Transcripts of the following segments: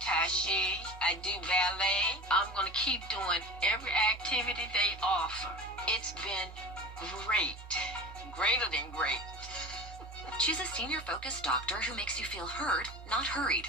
tai chi. I do ballet. I'm going to keep doing every activity they offer. It's been great. Greater than great. Choose a senior-focused doctor who makes you feel heard, not hurried.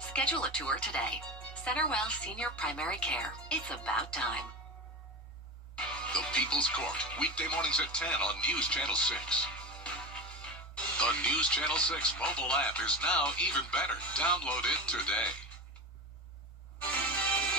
Schedule a tour today. Centerwell Senior Primary Care. It's about time. The People's Court, weekday mornings at 10 on News Channel 6. The News Channel 6 mobile app is now even better. Download it today.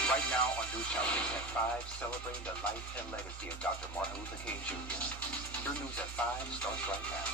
Right now on News Channel 6 at 5, celebrating the life and legacy of Dr. Martin Luther King Jr. Your news at 5 starts right now.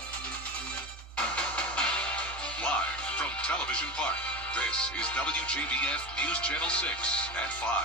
Live from Television Park, this is WJBF News Channel 6 at 5.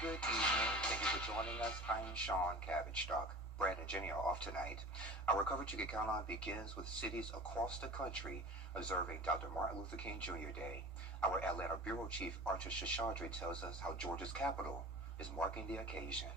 Good evening. Thank you for joining us. I'm Sean Cabbage-Stock. Brad and Jenny are off tonight. Our coverage you can count on begins with cities across the country observing Dr. Martin Luther King Jr. Day. Our Atlanta Bureau Chief Archer Shashadri tells us how Georgia's capital is marking the occasion.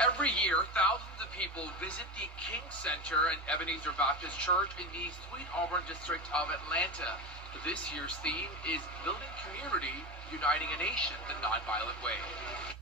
Every year, thousands of people visit the King Center and Ebenezer Baptist Church in the Sweet Auburn district of Atlanta. This year's theme is Building Community, Uniting a Nation the Nonviolent Way.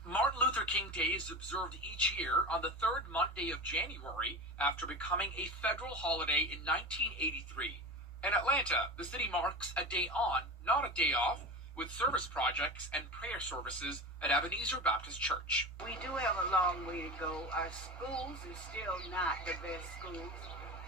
Martin Luther King Day is observed each year on the third Monday of January after becoming a federal holiday in 1983. In Atlanta, the city marks a day on, not a day off, with service projects and prayer services at Ebenezer Baptist Church. We do have a long way to go. Our schools are still not the best schools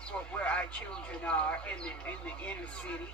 for where our children are in the inner city.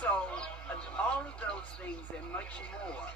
So all of those things and much more.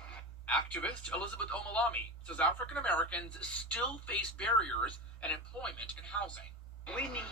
Activist Elizabeth Omalami says African Americans still face barriers in employment and housing. We need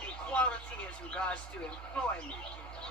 equality as regards to employment,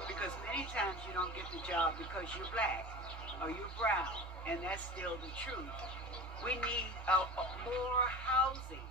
because many times you don't get the job because you're black or you're brown, and that's still the truth. We need more housing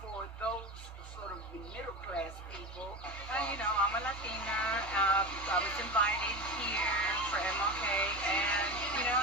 for those sort of middle-class people. I'm a Latina. I was invited here for MLK, and,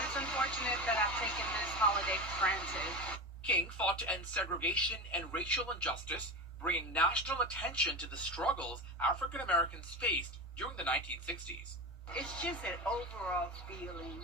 it's unfortunate that I've taken this holiday for granted. King fought to end segregation and racial injustice, bringing national attention to the struggles African Americans faced during the 1960s. It's just an overall feeling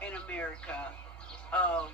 in America of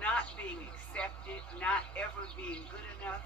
not being accepted, not ever being good enough,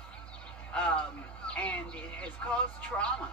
and it has caused trauma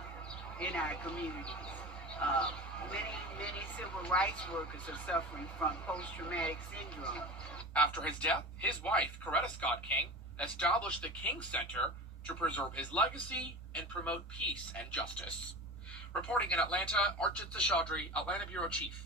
in our communities. Many civil rights workers are suffering from post-traumatic syndrome. After his death, his wife, Coretta Scott King, established the King Center to preserve his legacy and promote peace and justice. Reporting in Atlanta, Archit Seshadri, Atlanta Bureau Chief.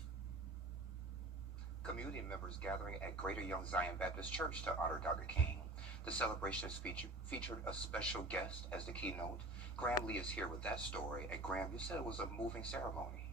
Community members gathering at Greater Young Zion Baptist Church to honor Dr. King. The celebrations featured a special guest as the keynote. Graham Lee is here with that story. And Graham, you said it was a moving ceremony.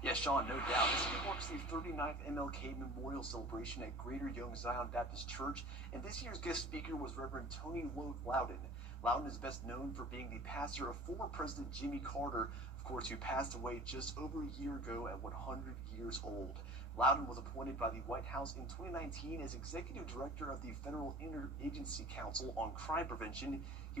Yes, Sean, no doubt. This marks the 39th MLK Memorial Celebration at Greater Young Zion Baptist Church, and this year's guest speaker was Reverend Tony Loudon. Loudon is best known for being the pastor of former President Jimmy Carter, of course, who passed away just over a year ago at 100 years old. Loudon was appointed by the White House in 2019 as Executive Director of the Federal Interagency Council on Crime Prevention. He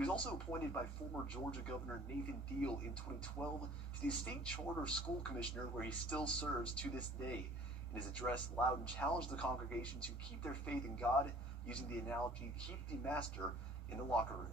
was also appointed by former Georgia Governor Nathan Deal in 2012 to the State Charter School Commissioner, where he still serves to this day. In his address, Loudon challenged the congregation to keep their faith in God, using the analogy, keep the master in the locker room.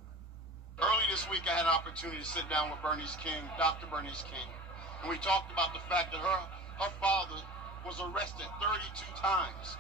Early this week, I had an opportunity to sit down with Bernice King, Dr. Bernice King, and we talked about the fact that her father was arrested 32 times,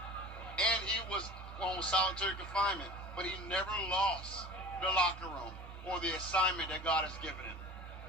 and he was on solitary confinement, but he never lost the locker room or the assignment that God has given him.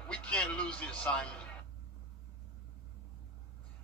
We can't lose the assignment.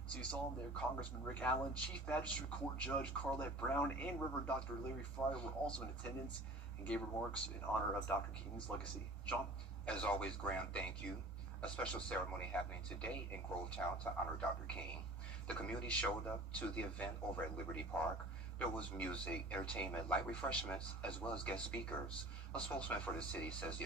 So you saw there, Congressman Rick Allen, Chief Magistrate Court Judge Carlette Brown, and Reverend Dr. Larry Fryer were also in attendance and gave remarks in honor of Dr. King's legacy. John? As always, Graham, thank you. A special ceremony happening today in Grovetown to honor Dr. King. The community showed up to the event over at Liberty Park. There was music, entertainment, light refreshments, as well as guest speakers. A spokesman for the city says the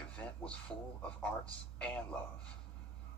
event was full of arts and love.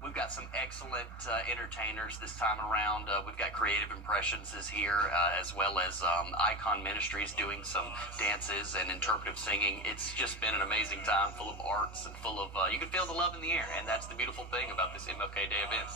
We've got some excellent entertainers this time around. We've got Creative Impressions is here, as well as Icon Ministries doing some dances and interpretive singing. It's just been an amazing time, full of arts and full of, you can feel the love in the air, and that's the beautiful thing about this MLK Day event.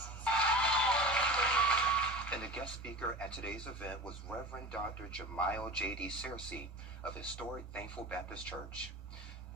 guest speaker at today's event was Reverend Dr. Jamiel J.D. Searcy of historic Thankful Baptist Church.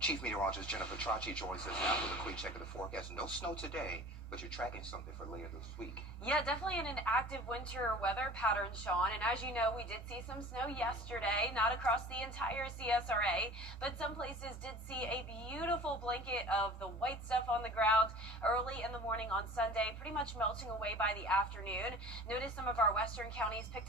Chief Meteorologist Jennifer Tracci joins us now with a quick check of the forecast. No snow today, but you're tracking something for later this week. Yeah, definitely in an active winter weather pattern, Sean. And as you know, we did see some snow yesterday, not across the entire CSRA, but some places did see a beautiful blanket of the white stuff on the ground early in the morning on Sunday, pretty much melting away by the afternoon. Notice some of our western counties picked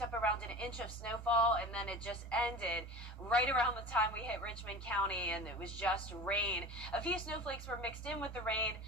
up around an inch of snowfall, and then it just ended right around the time we hit Richmond County, and it was just rain. A few snowflakes were mixed in with the rain,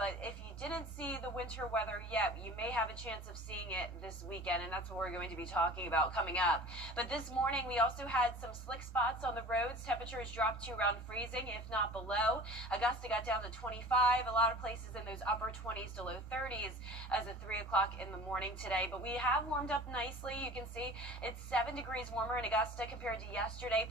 but if you didn't see the winter weather yet, you may have a chance of seeing it this weekend, and that's what we're going to be talking about coming up. But this morning, we also had some slick spots on the roads. Temperatures dropped to around freezing, if not below. Augusta got down to 25. A lot of places in those upper 20s to low 30s as of 3 o'clock in the morning today. But we have warmed up nicely. You can see it's 7 degrees warmer in Augusta compared to yesterday,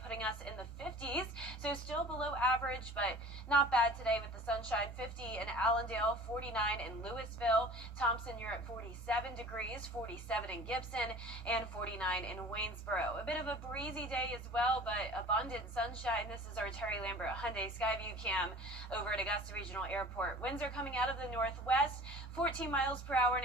putting us in the 50s. So still below average, but not bad today with the sunshine. 50 in Allendale, 49 in Louisville. Thompson, you're at 47 degrees, 47 in Gibson, and 49 in Waynesboro. A bit of a breezy day as well, but abundant sunshine. This is our Terry Lambert Hyundai Skyview Cam over at Augusta Regional Airport. Winds are coming out of the northwest, 14 miles per hour in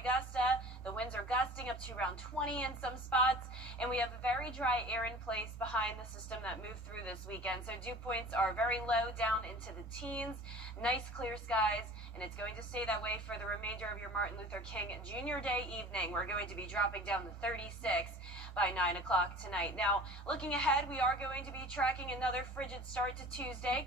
Augusta. The winds are gusting up to around 20 in some spots, and we have a very dry air in place behind the system that moved through this weekend. So dew points are very low, down into the teens. Nice clear skies, and it's going to stay that way for the remainder of your Martin Luther King Jr. Day evening. We're going to be dropping down to 36 by 9 o'clock tonight. Now, looking ahead, we are going to be tracking another frigid start to Tuesday.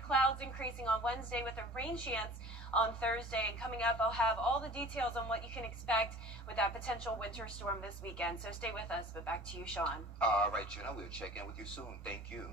Clouds increasing on Wednesday with a rain chance on Thursday. And coming up, I'll have all the details on what you can expect with that potential winter storm this weekend. So stay with us, but back to you, Sean. All right, Jenna, we'll check in with you soon. Thank you.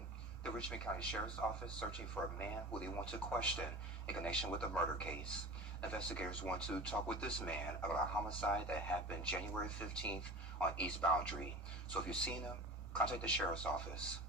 The Richmond County Sheriff's Office searching for a man who they want to question in connection with a murder case. Investigators want to talk with this man about a homicide that happened January 15th on East Boundary. So if you've seen him, contact the Sheriff's Office.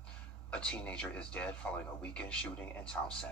A teenager is dead following a weekend shooting in Thompson.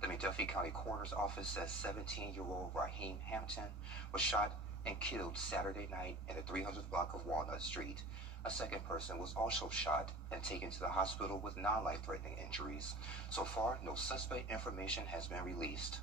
The McDuffie County Coroner's Office says 17-year-old Raheem Hampton was shot and killed Saturday night in the 300th block of Walnut Street. A second person was also shot and taken to the hospital with non-life-threatening injuries. So far, no suspect information has been released.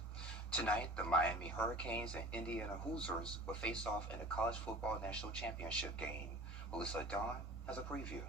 Tonight, the Miami Hurricanes and Indiana Hoosiers will face off in the College Football National Championship game. Melissa Dawn has a preview.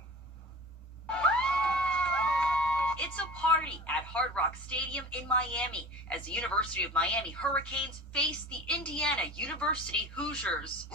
It's a party at Hard Rock Stadium in Miami as the University of Miami Hurricanes face the Indiana University Hoosiers.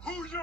Hoosiers!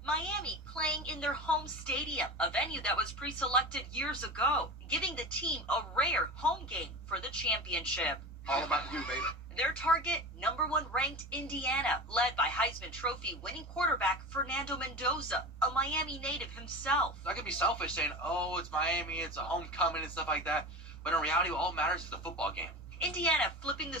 Miami playing in their home stadium, a venue that was pre-selected years ago, giving the team a rare home game for the championship. All about you, baby. Their target, #1 ranked Indiana, led by Heisman Trophy winning quarterback Fernando Mendoza, a Miami native himself. I could be selfish saying, oh, it's Miami, it's a homecoming and stuff like that. But in reality, all that matters is the football game. Indiana flipping the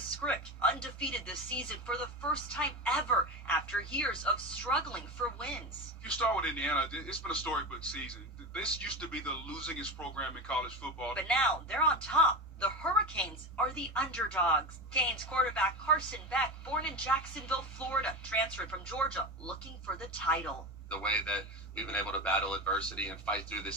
script, undefeated this season for the first time ever after years of struggling for wins. If you start with Indiana, it's been a storybook season. This used to be the losingest program in college football. But now they're on top. The Hurricanes are the underdogs. Canes quarterback Carson Beck, born in Jacksonville, Florida, transferred from Georgia, looking for the title. The way that we've been able to battle adversity and fight through this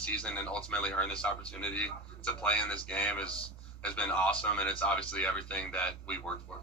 season and ultimately earn this opportunity to play in this game has been awesome, and it's obviously everything that we worked for.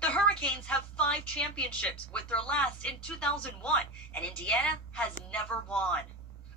The Hurricanes have 5 championships, with their last in 2001, and Indiana has never won.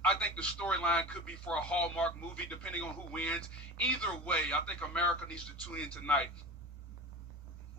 I think the storyline could be for a Hallmark movie, depending on who wins. Either way, I think America needs to tune in tonight.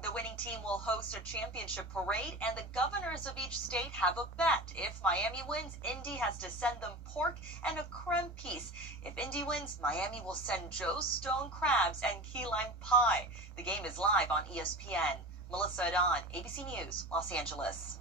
The winning team will host a championship parade, and the governors of each state have a bet. If Miami wins, Indy has to send them pork and a creme piece. If Indy wins, Miami will send Joe's stone crabs and key lime pie. The game is live on ESPN. Melissa Dawn, ABC News, Los Angeles.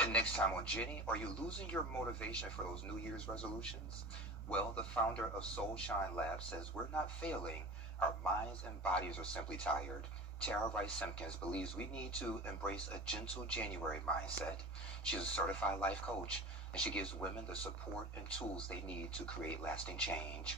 And next time on Jenny, are you losing your motivation for those New Year's resolutions? Well, the founder of Soul Shine Labs says we're not failing. Our minds and bodies are simply tired. Tara Rice-Simpkins believes we need to embrace a gentle January mindset. She's a certified life coach, and she gives women the support and tools they need to create lasting change.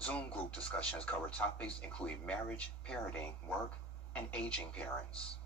Zoom group discussions cover topics including marriage, parenting, work, and aging parents.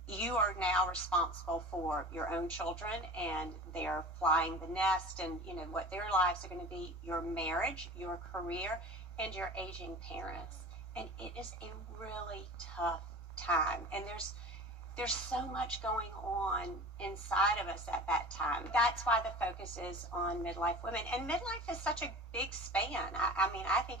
you are now responsible for your own children, and they're flying the nest, and you know what their lives are going to be, your marriage, your career, and your aging parents. And it is a really tough time, and there's so much going on inside of us at that time. That's why the focus is on midlife women. And midlife is such a big span. I mean, I think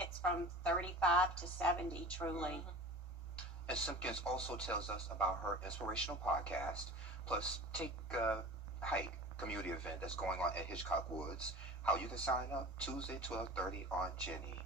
it's from 35 to 70, truly. Mm-hmm. And Simpkins also tells us about her inspirational podcast, plus Take a Hike community event that's going on at Hitchcock Woods. How you can sign up, Tuesday, 12:30 on Jenny.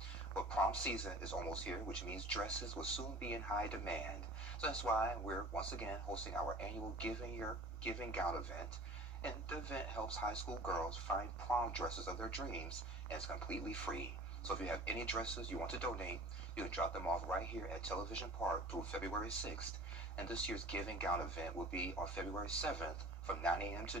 But prom season is almost here, which means dresses will soon be in high demand. So that's why we're once again hosting our annual Giving Gown event. And the event helps high school girls find prom dresses of their dreams, and it's completely free. So if you have any dresses you want to donate, you can drop them off right here at Television Park through February 6th. And this year's Giving Gown event will be on February 7th from 9 a.m. to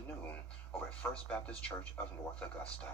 noon over at First Baptist Church of North Augusta.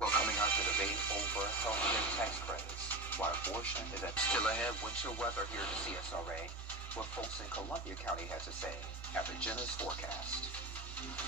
Well, coming out to debate over health care tax credits, while abortion is still ahead, winter weather here at the CSRA, what folks in Columbia County had to say after Jenna's forecast.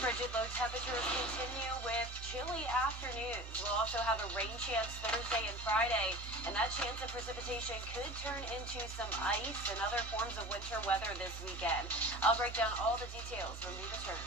Frigid low temperatures continue with chilly afternoons. We'll also have a rain chance Thursday and Friday, and that chance of precipitation could turn into some ice and other forms of winter weather this weekend. I'll break down all the details when we return.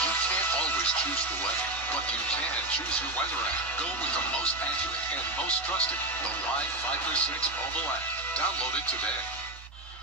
You can't always choose the weather, but you can choose your weather app. Go with the most accurate and most trusted, the Live 536 mobile app. Download it today.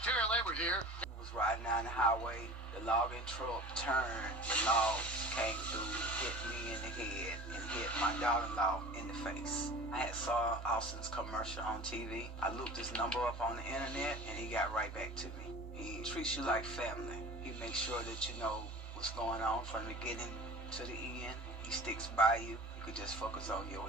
Terry Lambert here. Was riding down the highway, the logging truck turned, the logs came through, hit me in the head, and hit my daughter-in-law in the face. I had saw Austin's commercial on TV. I looked his number up on the internet, and he got right back to me. He treats you like family. He makes sure that you know what's going on from the beginning to the end. He sticks by you. You could just focus on your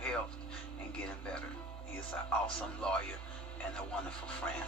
health and getting better. He is an awesome lawyer and a wonderful friend.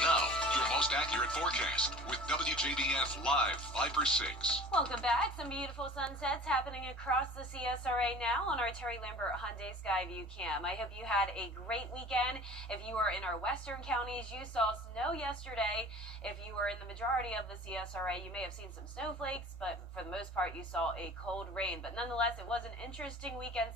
Now, your most accurate forecast with WJBF Live 5/6. Welcome back. Some beautiful sunsets happening across the CSRA now on our Terry Lambert Hyundai Skyview Cam. I hope you had a great weekend. If you were in our western counties, you saw snow yesterday. If you were in the majority of the CSRA, you may have seen some snowflakes, but for the most part, you saw a cold rain. But nonetheless, it was an interesting weekend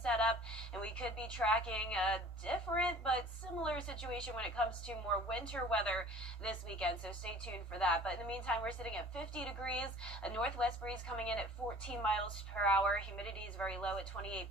setup, and we could be tracking a different but similar situation when it comes to more winter weather this weekend, so stay tuned for that. But in the meantime, we're sitting at 50 degrees, a northwest breeze coming in at 14 miles per hour, humidity is very low at 28%,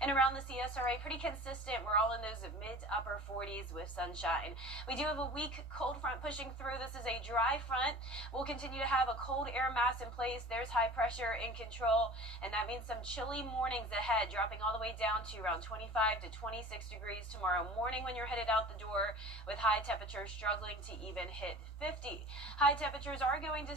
and around the CSRA, pretty consistent. We're all in those mid to upper 40s with sunshine. We do have a weak cold front pushing through. This is a dry front. We'll continue to have a cold air mass in place. There's high pressure in control, and that means some chilly mornings ahead, dropping all the way down to around 25 to 26 degrees tomorrow morning when you're headed out the door, with high temperatures struggling to even hit 50. High temperatures are going to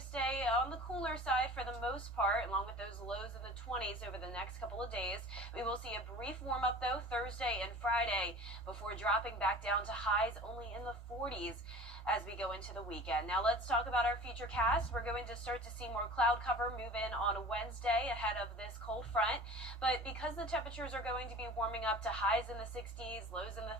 stay on the cooler side for the most part, along with those lows in the 20s over the next couple of days. We will see a brief warm up though Thursday and Friday before dropping back down to highs only in the 40s as we go into the weekend. Now let's talk about our future cast. We're going to start to see more cloud cover move in on Wednesday ahead of this cold front, but because the temperatures are going to be warming up to highs in the 60s, lows in the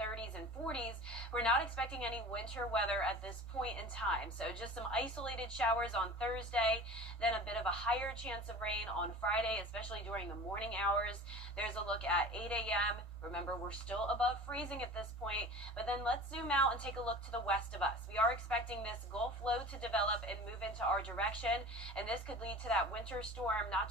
30s and 40s, we're not expecting any winter weather at this point in time. So just some isolated showers on Thursday, then a bit of a higher chance of rain on Friday, especially during the morning hours. There's a look at 8 a.m. Remember, we're still above freezing at this point, but then let's zoom out and take a look to the west of us. We are expecting this Gulf low to develop and move into our direction, and this could lead to that winter storm, not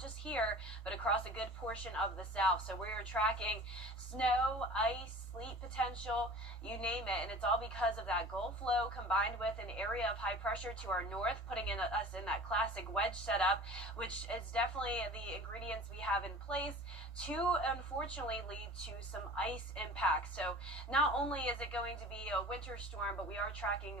just here, but across a good portion of the south. So we're tracking snow, ice, sleet potential, you name it, and it's all because of that Gulf low combined with an area of high pressure to our north, putting us in that classic wedge setup, which is definitely the ingredients we have in place to unfortunately lead to some ice impacts. So not only is it going to be a winter storm, but we are tracking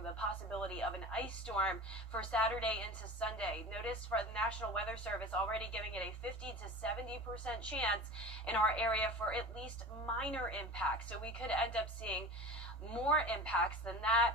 the possibility of an ice storm for Saturday into Sunday. Notice for the National Weather Service already giving it a 50 to 70% chance in our area for at least minor impacts. So we could end up seeing more impacts than that.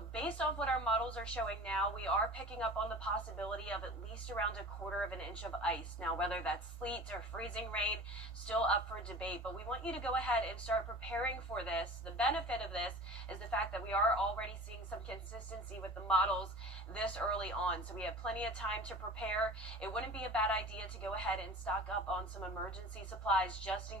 Based off what our models are showing now, we are picking up on the possibility of at least around 1/4 inch of ice. Now, whether that's sleet or freezing rain, still up for debate, but we want you to go ahead and start preparing for this. The benefit of this is the fact that we are already seeing some consistency with the models this early on, so we have plenty of time to prepare. It wouldn't be a bad idea to go ahead and stock up on some emergency supplies just in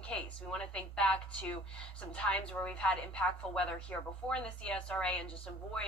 case. We want to think back to some times where we've had impactful weather here before in the CSRA and just avoid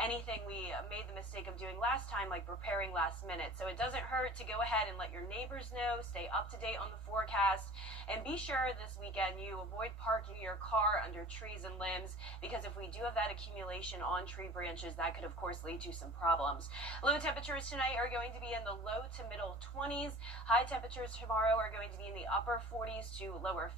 anything we made the mistake of doing last time, like preparing last minute. So it doesn't hurt to go ahead and let your neighbors know, stay up to date on the forecast, and be sure this weekend you avoid parking your car under trees and limbs, because if we do have that accumulation on tree branches, that could of course lead to some problems. Low temperatures tonight are going to be in the low to middle 20s. High temperatures tomorrow are going to be in the upper 40s to lower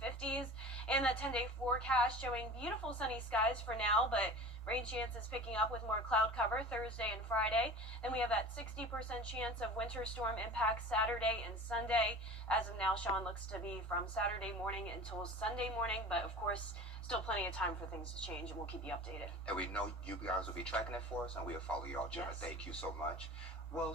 50s. And that 10-day forecast showing beautiful sunny skies for now, but rain chances picking up with more cloud cover Thursday and Friday. Then we have that 60% chance of winter storm impacts Saturday and Sunday. As of now, Sean, looks to be from Saturday morning until Sunday morning, but of course, still plenty of time for things to change, and we'll keep you updated. And we know you guys will be tracking it for us, and we'll follow you all, Jenna. Yes. Thank you so much. Well,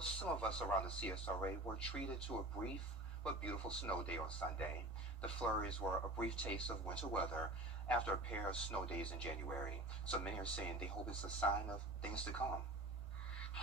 some of us around the CSRA were treated to a brief but beautiful snow day on Sunday. The flurries were a brief taste of winter weather after a pair of snow days in January. So many are saying they hope it's a sign of things to come.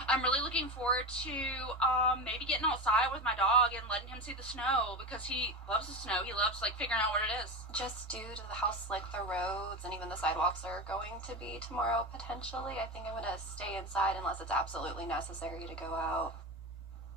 I'm really looking forward to maybe getting outside with my dog and letting him see the snow, because he loves the snow. He loves figuring out what it is. Just due to how slick the roads and even the sidewalks are going to be tomorrow potentially, I think I'm going to stay inside unless it's absolutely necessary to go out.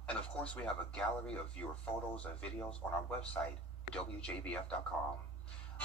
And of course, we have a gallery of viewer photos and videos on our website, WJBF.com.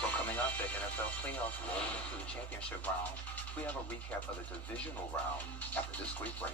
Well, coming up, the NFL playoffs roll into the championship round. We have a recap of the divisional round after this quick break.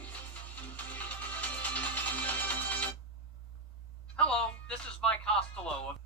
Hello, this is Mike Costello.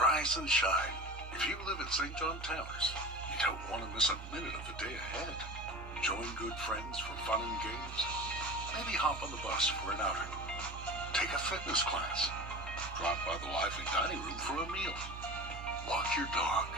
Rise and shine. If you live in St. John Towers, you don't want to miss a minute of the day ahead. Join good friends for fun and games. Maybe hop on the bus for an outing. Take a fitness class. Drop by the lively dining room for a meal. Walk your dog,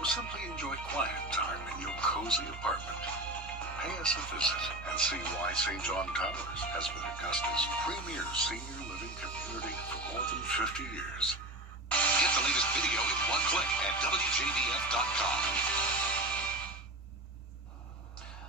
or simply enjoy quiet time in your cozy apartment. Pay us a visit and see why St. John Towers has been Augusta's premier senior living community for more than 50 years. Get the latest video in one click at WJBF.com.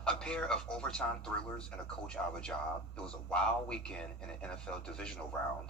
A pair of overtime thrillers and a coach out of a job. It was a wild weekend in the NFL divisional round.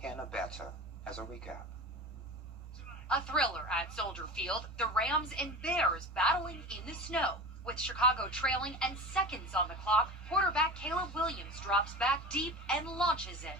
Hannah Batta has a recap. A thriller at Soldier Field, the Rams and Bears battling in the snow. With Chicago trailing and seconds on the clock, quarterback Caleb Williams drops back deep and launches it.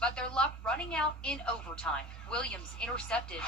But their luck running out in overtime. Williams intercepted,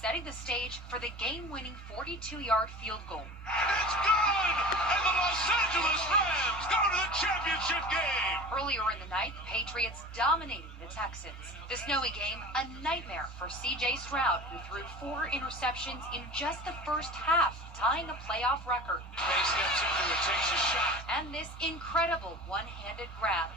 setting the stage for the game-winning 42-yard field goal. It's good! And the Los Angeles Rams go to the championship game! Earlier in the night, the Patriots dominated the Texans. The snowy game, a nightmare for C.J. Stroud, who threw 4 interceptions in just the first half, tying a playoff record. He steps into it, takes a shot. And this incredible one-handed grab,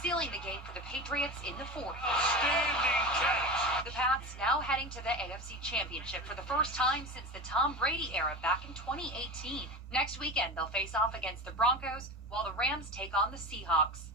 sealing the game for the Patriots in the fourth. Standing catch. The Pats now heading to the AFC Championship for the first time since the Tom Brady era back in 2018. Next weekend, they'll face off against the Broncos, while the Rams take on the Seahawks.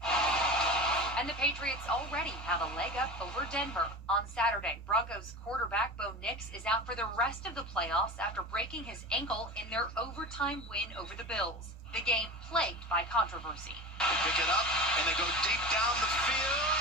And the Patriots already have a leg up over Denver. On Saturday, Broncos quarterback Bo Nix is out for the rest of the playoffs after breaking his ankle in their overtime win over the Bills. The game plagued by controversy. They pick it up, and they go deep down the field,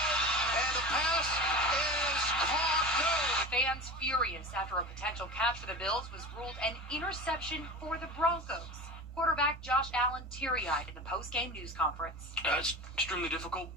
and the pass is caught. No! Fans furious after a potential catch for the Bills was ruled an interception for the Broncos. Quarterback Josh Allen teary-eyed in the post-game news conference. It's extremely difficult.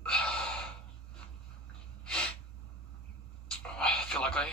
I feel like I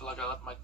let my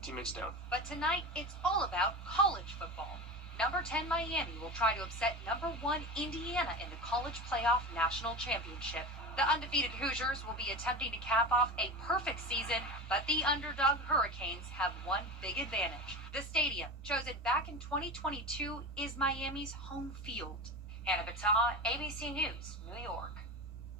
teammates down. But tonight, it's all about college football. Number 10 Miami will try to upset number 1 Indiana in the College Playoff National Championship. The undefeated Hoosiers will be attempting to cap off a perfect season, but the underdog Hurricanes have one big advantage. The stadium, chosen back in 2022, is Miami's home field. Hannah Batta, ABC News, New York.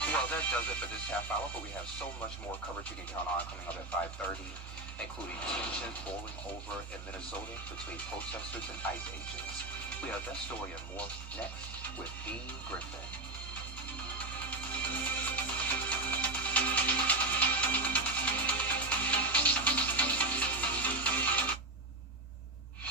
Well, that does it for this half hour, but we have so much more coverage you can count on coming up at 5:30, including tensions boiling over in Minnesota between protesters and ICE agents. We have that story and more next with E. Griffin.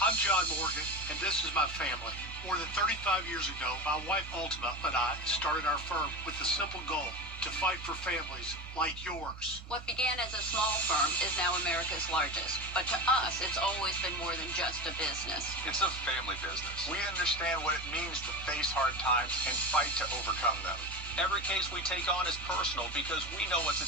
I'm John Morgan, and this is my family. More than 35 years ago, my wife Ultima and I started our firm with the simple goal to fight for families like yours. What began as a small firm is now America's largest. But to us, it's always been more than just a business. It's a family business. We understand what it means to face hard times and fight to overcome them. Every case we take on is personal because we know what's at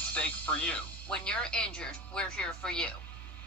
stake for you. When you're injured, we're here for you.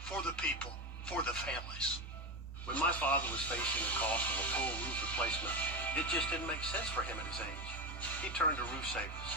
For the people, for the families. When my father was facing the cost of a full roof replacement, it just didn't make sense for him at his age. He turned to Roof Savers,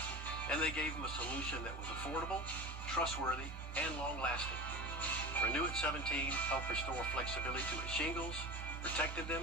and they gave him a solution that was affordable, trustworthy, and long-lasting. Renew at 17 helped restore flexibility to his shingles, protected them,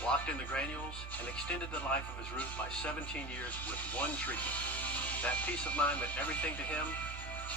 locked in the granules, and extended the life of his roof by 17 years with one treatment. That peace of mind meant everything to him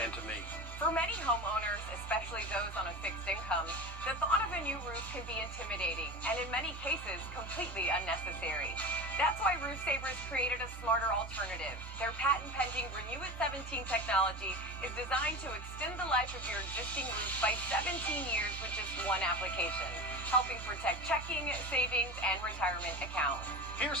and to me. For many homeowners, especially those on a fixed income, the thought of a new roof can be intimidating and in many cases completely unnecessary. That's why Roof Savers created a smarter alternative. Their patent-pending Renew at 17 technology is designed to extend the life of your existing roof by 17 years with just one application, helping protect checking, savings, and retirement accounts. Here's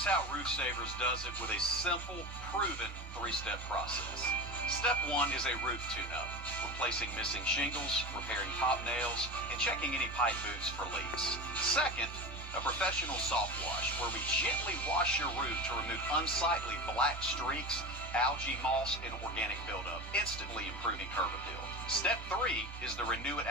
how Roof Savers does it with a simple, proven 3-step process. Step 1 is a roof tune-up, replacing missing shingles, repairing top nails, and checking any pipe boots for leaks. Second, a professional soft wash, where we gently wash your roof to remove unsightly black streaks, algae, moss, and organic buildup, instantly improving curb appeal. Step 3 is the Renew It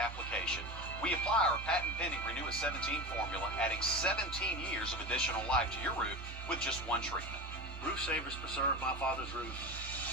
application. We apply our patent-pending Renew It 17 formula, adding 17 years of additional life to your roof with just one treatment. Roof Savers preserved my father's roof,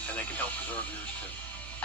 and they can help preserve yours too.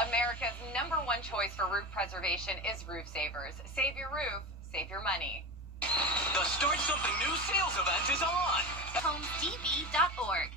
America's #1 choice for roof preservation is Roof Savers. Save your roof, save your money. The Start Something New sales event is on. HomeDB.org.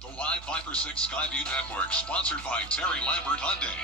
The live Viper 6 Skyview Network, sponsored by Terry Lambert Hyundai.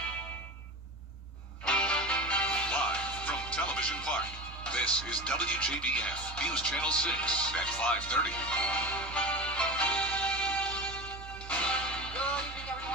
Live from Television Park, this is WJBF News Channel 6 at 5:30.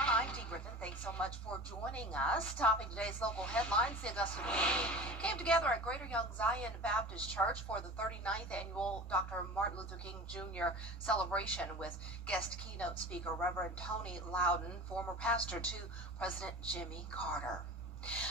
I'm Dee Griffin. Thanks so much for joining us. Topping today's local headlines, the Augusta community came together at Greater Young Zion Baptist Church for the 39th annual Dr. Martin Luther King Jr. celebration with guest keynote speaker Reverend Tony Loudon, former pastor to President Jimmy Carter.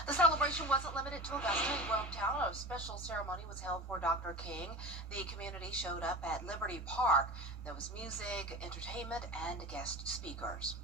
The celebration wasn't limited to Augusta and Grovetown. A special ceremony was held for Dr. King. The community showed up at Liberty Park. There was music, entertainment, and guest speakers.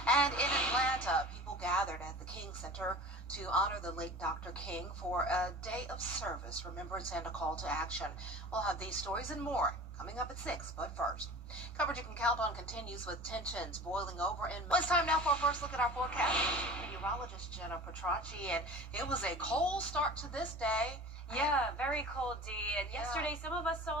And in Atlanta, people gathered at the King Center to honor the late Dr. King for a day of service, remembrance, and a call to action. We'll have these stories and more coming up at 6, but first, coverage you can count on continues with tensions boiling over in... Well, it's time now for a first look at our forecast. Meteorologist Jenna Petracci, and it was a cold start to this day. Yeah, very cold, Dee. And yesterday, some of us saw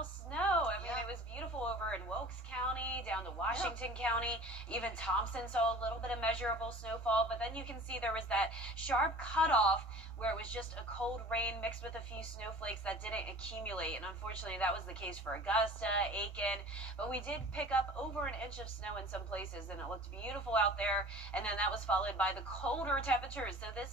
snow. I mean, it was beautiful over in Wilkes County, down to Washington County. Even Thompson saw a little bit of measurable snowfall. But then you can see there was that sharp cutoff where it was just a cold rain mixed with a few snowflakes that didn't accumulate. And unfortunately, that was the case for Augusta, Aiken. But we did pick up over an inch of snow in some places, and it looked beautiful out there. And then that was followed by the colder temperatures. So this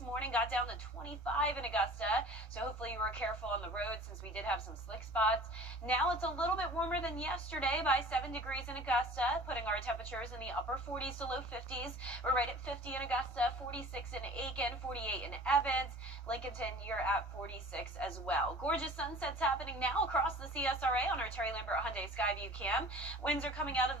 morning got down to 25 in Augusta. So hopefully you were careful on the road since we did have some slick spots. Now it's a little bit warmer than yesterday by 7 degrees in Augusta, putting our temperatures in the upper 40s to low 50s. We're right at 50 in Augusta, 46 in Aiken, 48 in Evans. Lincolnton, you're at 46 as well. Gorgeous sunsets happening now across the CSRA on our Terry Lambert Hyundai Skyview cam. Winds are coming out of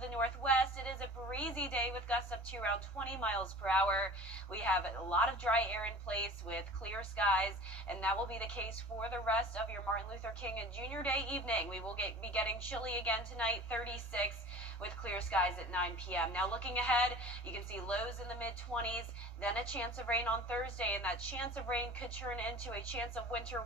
the northwest. It is a breezy day with gusts up to around 20 miles per hour. We have a lot of dry air in place with clear skies, and that will be the case for the rest of your Martin Luther King Jr. Day evening. We will be getting chilly again tonight, 36, with clear skies at 9 p.m. Now looking ahead, you can see lows in the mid-20s, then a chance of rain on Thursday, and that chance of rain could turn into a chance of winter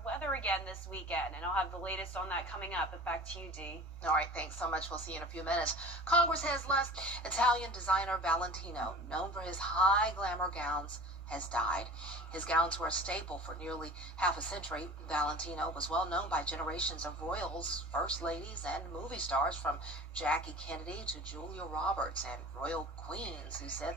weather again this weekend. And I'll have the latest on that coming up. But back to you, Dee. All right, thanks so much. We'll see you in a few minutes. Congress has left Italian designer Valentino, known for his high glamour gowns, has died. His gowns were a staple for nearly half a century. Valentino was well known by generations of royals, first ladies, and movie stars, from Jackie Kennedy to Julia Roberts, and royal queens who said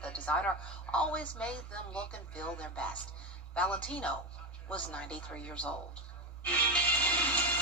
the designer always made them look and feel their best. Valentino was 93 years old.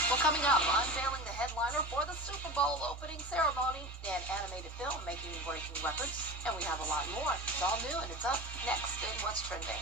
Well, coming up, unveiling the headliner for the Super Bowl opening ceremony, an animated film making breaking records, and we have a lot more. It's all new, and it's up next in What's Trending.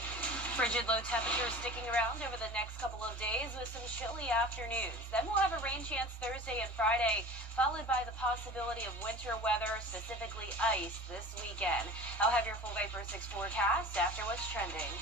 Frigid low temperatures sticking around over the next couple of days with some chilly afternoons. Then we'll have a rain chance Thursday and Friday, followed by the possibility of winter weather, specifically ice, this weekend. I'll have your full Vapor 6 forecast after What's Trending.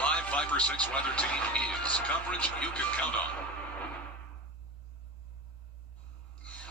Live Viper 6 weather team is coverage you can count on.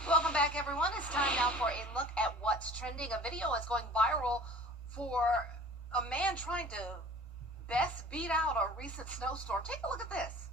Welcome back, everyone. It's time now for a look at what's trending. A video is going viral for a man trying to best beat out a recent snowstorm. Take a look at this.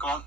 Go on.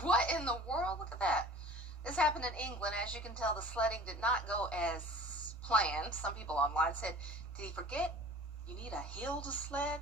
What in the world? Look at that. This happened in England. As you can tell, the sledding did not go as planned. Some people online said, did he forget you need a hill to sled?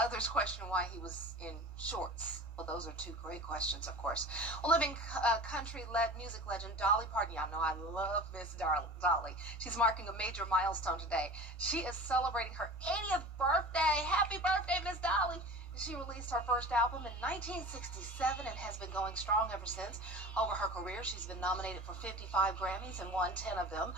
Others question why he was in shorts. Well, those are two great questions, of course. Well, living country music legend Dolly Parton. Y'all know I love Miss Dolly. She's marking a major milestone today. She is celebrating her 80th birthday. Happy birthday, Miss Dolly. She released her first album in 1967 and has been going strong ever since. Over her career, she's been nominated for 55 Grammys and won 10 of them,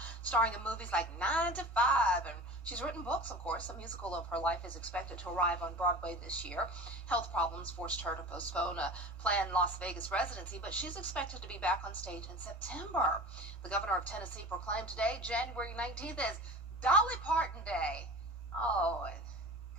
starring in movies like 9 to 5. And she's written books, of course. A musical of her life is expected to arrive on Broadway this year. Health problems forced her to postpone a planned Las Vegas residency, but she's expected to be back on stage in September. The governor of Tennessee proclaimed today, January 19th, as Dolly Parton Day. Oh,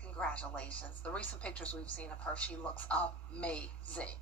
congratulations. The recent pictures we've seen of her, she looks amazing.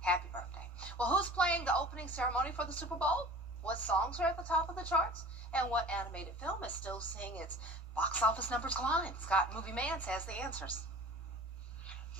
Happy birthday. Well, who's playing the opening ceremony for the Super Bowl? What songs are at the top of the charts? And what animated film is still seeing its box office numbers climb? Scott Movie Man has the answers.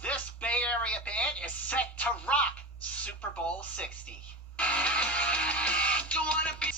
This Bay Area band is set to rock Super Bowl 60. Do wanna be...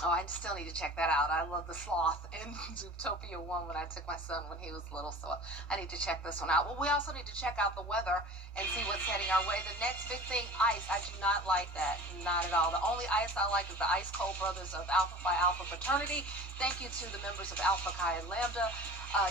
Oh, I still need to check that out. I love the sloth in Zootopia 1 when I took my son when he was little, so I need to check this one out. Well, we also need to check out the weather and see what's heading our way. The next big thing, ice. I do not like that. Not at all. The only ice I like is the Ice Cold Brothers of Alpha Phi Alpha Fraternity. Thank you to the members of Alpha Chi and Lambda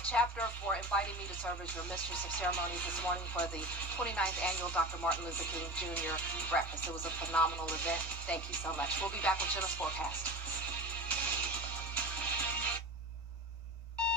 chapter for inviting me to serve as your mistress of ceremonies this morning for the 29th annual Dr. Martin Luther King Jr. breakfast. It was a phenomenal event. Thank you so much. We'll be back with Jenna's forecast.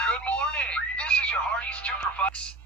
Good morning. This is your Hardee's 2 for $5.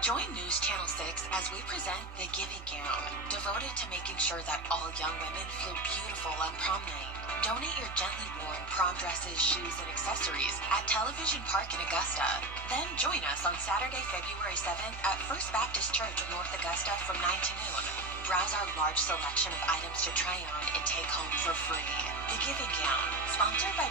Join News Channel 6 as we present The Giving Gown, devoted to making sure that all young women feel beautiful on prom night. Donate your gently worn prom dresses, shoes, and accessories at Television Park in Augusta. Then join us on Saturday, February 7th at First Baptist Church of North Augusta from 9 to noon. Browse our large selection of items to try on and take home for free. The Giving Gown, sponsored by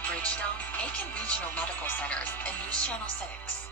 Bridgestone, Aiken Regional Medical Centers, and News Channel 6.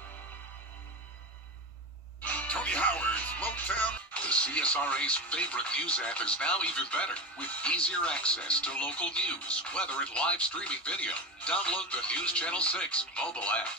Tony Howard's Motown. The CSRA's favorite news app is now even better with easier access to local news, weather, and live streaming video. Download the News Channel 6 mobile app.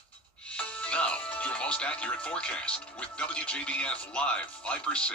Now, your most accurate forecast with WJBF Live Viper 6.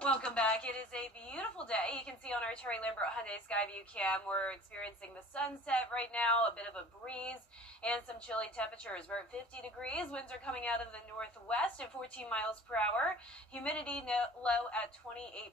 Welcome back. It is a beautiful day. You can see on our Terry Lambert Hyundai Skyview cam, we're experiencing the sunset right now, a bit of a breeze, and some chilly temperatures. We're at 50 degrees. Winds are coming out of the northwest at 14 miles per hour. Humidity low at 28%.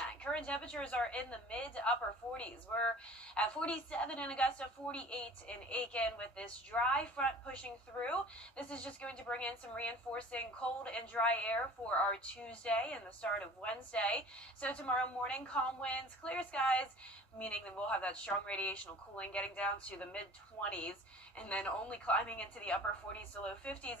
Current temperatures are in the mid to upper 40s. We're at 47 in Augusta, 48 in Aiken with this dry front pushing through. This is just going to bring in some reinforcing cold and dry air for our Tuesday and the start of Wednesday. So tomorrow morning, calm winds, clear skies, meaning that we'll have that strong radiational cooling getting down to the mid-20s and then only climbing into the upper 40s to low 50s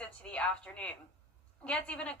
into the afternoon. Gets even a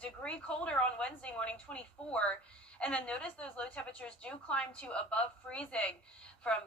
degree colder on Wednesday morning, 24. And then notice those low temperatures do climb to above freezing from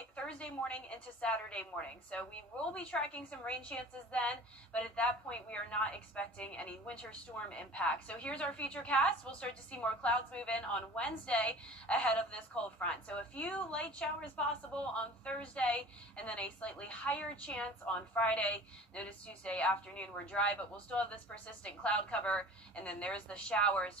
Thursday morning into Saturday morning. So we will be tracking some rain chances then, but at that point we are not expecting any winter storm impact. So here's our future cast. We'll start to see more clouds move in on Wednesday ahead of this cold front. So a few light showers possible on Thursday and then a slightly higher chance on Friday. Notice Tuesday afternoon we're dry, but we'll still have this persistent cloud cover, and then there's the showers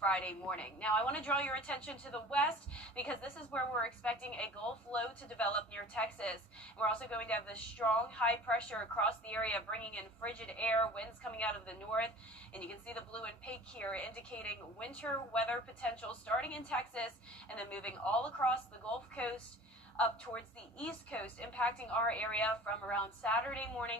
Friday morning. Now I want to draw your attention to the west because this is where we're expecting a Gulf low to develop near Texas. We're also going to have this strong high pressure across the area bringing in frigid air, winds coming out of the north, and you can see the blue and pink here indicating winter weather potential starting in Texas and then moving all across the Gulf Coast up towards the East Coast, impacting our area from around Saturday morning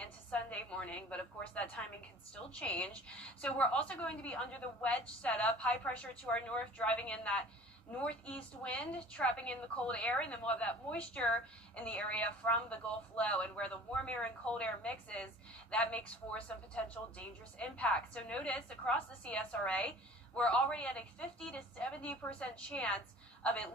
into Sunday morning, but of course that timing can still change. So we're also going to be under the wedge setup, high pressure to our north, driving in that northeast wind, trapping in the cold air, and then we'll have that moisture in the area from the Gulf low, and where the warm air and cold air mixes, that makes for some potential dangerous impacts. So notice across the CSRA, we're already at a 50 to 70% chance of at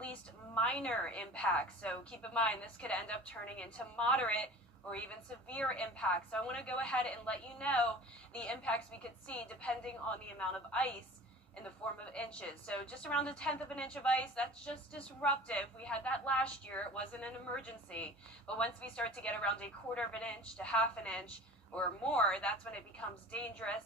least minor impacts. So keep in mind, this could end up turning into moderate or even severe impacts. So I want to go ahead and let you know the impacts we could see depending on the amount of ice in the form of inches. So just around 1/10 of an inch of ice, that's just disruptive. We had that last year. It wasn't an emergency. But once we start to get around 1/4 of an inch to 1/2 an inch or more, that's when it becomes dangerous.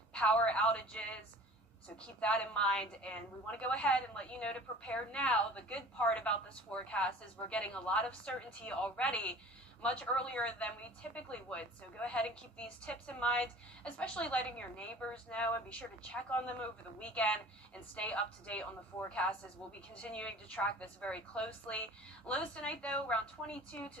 Power outages. So keep that in mind, and we want to go ahead and let you know to prepare now. The good part about this forecast is we're getting a lot of certainty already, much earlier than we typically would. So go ahead and keep these tips in mind, especially letting your neighbors know, and be sure to check on them over the weekend and stay up to date on the forecast as we'll be continuing to track this very closely. Lows tonight, though, around 22 to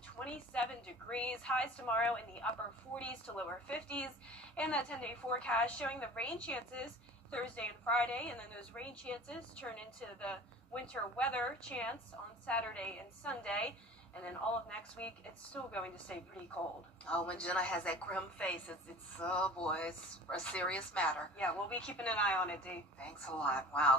27 degrees. Highs tomorrow in the upper 40s to lower 50s. And that 10-day forecast showing the rain chances Thursday and Friday, and then those rain chances turn into the winter weather chance on Saturday and Sunday. And then all of next week, it's still going to stay pretty cold. Oh, when Jenna has that grim face, it's oh boy, it's a serious matter. Yeah, we'll be keeping an eye on it, Dee. Thanks a lot. Wow.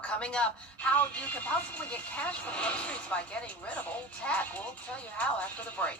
Coming up, how you can possibly get cash for groceries by getting rid of old tack. We'll tell you how after the break.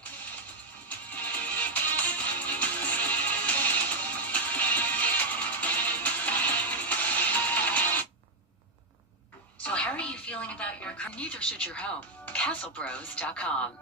So how are you feeling about your car? Neither should your home. CastleBros.com.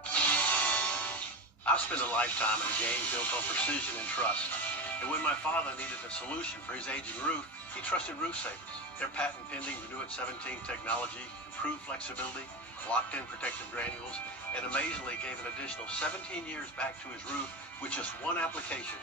I've spent a lifetime in a game built on precision and trust. And when my father needed a solution for his aging roof, he trusted Roof Savers. Their patent-pending Renew It 17 technology, improved flexibility, locked-in protective granules, and amazingly gave an additional 17 years back to his roof with just one application.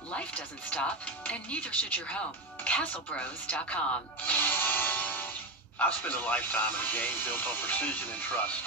Life doesn't stop, and neither should your home. CastleBros.com. I've spent a lifetime in a game built on precision and trust.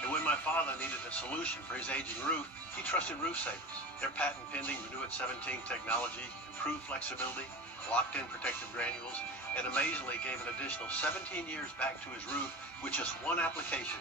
And when my father needed a solution for his aging roof, he trusted Roof Savers. Their patent-pending Renew It 17 technology, improved flexibility, locked-in protective granules, and amazingly gave an additional 17 years back to his roof with just one application,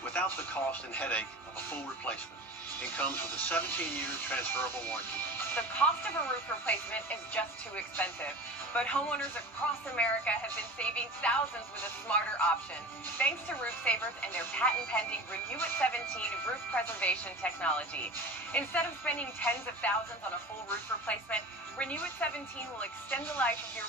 without the cost and headache of a full replacement, and comes with a 17-year transferable warranty. The cost of a roof replacement is just too expensive, but homeowners across America have been saving thousands with a smarter option, thanks to Roof Savers and their patent-pending Renew It 17 roof preservation technology. Instead of spending tens of thousands on a full roof replacement, Renew It 17 will extend the life of your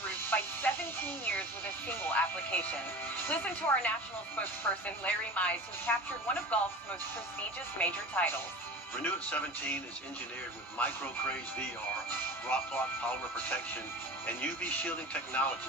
roof by 17 years with a single application. Listen to our national spokesperson, Larry Mize, who captured one of golf's most prestigious major titles. Renew It 17 is engineered with micro-craze VR, rock lock polymer protection, and UV shielding technology,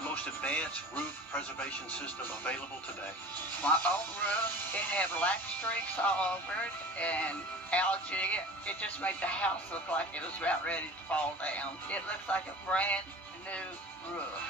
the most advanced roof preservation system available today. My old roof, it had black streaks all over it and algae. It just made the house look like it was about ready to fall down. It looks like a brand new roof.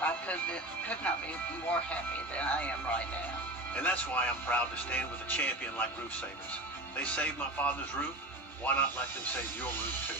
I could not be more happy than I am right now. And that's why I'm proud to stand with a champion like Roof Savers. They saved my father's roof. Why not let them save your roof too?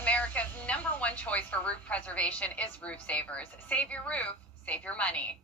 America's #1 choice for roof preservation is Roof Savers. Save your roof, save your money.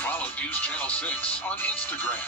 Follow News Channel 6 on Instagram.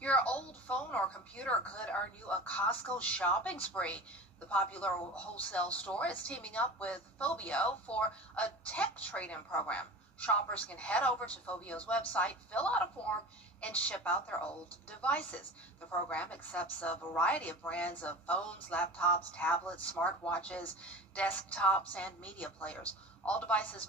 Your old phone or computer could earn you a Costco shopping spree. The popular wholesale store is teaming up with Phobio for a tech trade-in program. Shoppers can head over to Phobio's website, fill out a form, and ship out their old devices. The program accepts a variety of brands of phones, laptops, tablets, smartwatches, desktops, and media players. All devices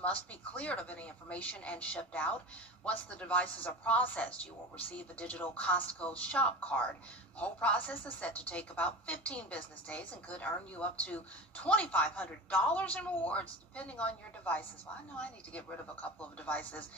must be cleared of any information and shipped out. Once the devices are processed, you will receive a digital Costco shop card. The whole process is set to take about 15 business days and could earn you up to $2,500 in rewards, depending on your devices. Well, I know I need to get rid of a couple of devices.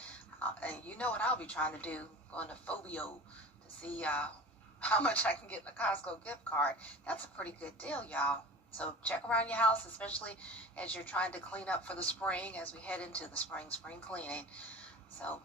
And you know what I'll be trying to do, going to Phobio to see how much I can get in a Costco gift card. That's a pretty good deal, y'all. So check around your house, especially as you're trying to clean up for the spring, as we head into the spring cleaning. So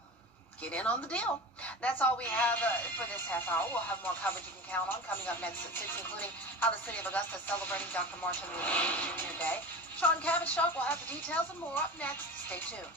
get in on the deal. That's all we have for this half hour. We'll have more coverage you can count on coming up next at 6, including how the city of Augusta is celebrating Dr. Martin Luther King Jr. Day. Sean Cabbage Shock will have the details and more up next. Stay tuned.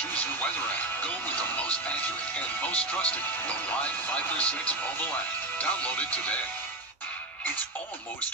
Choose your weather app. Go with the most accurate and most trusted, the Live 536 mobile app. Download it today. It's almost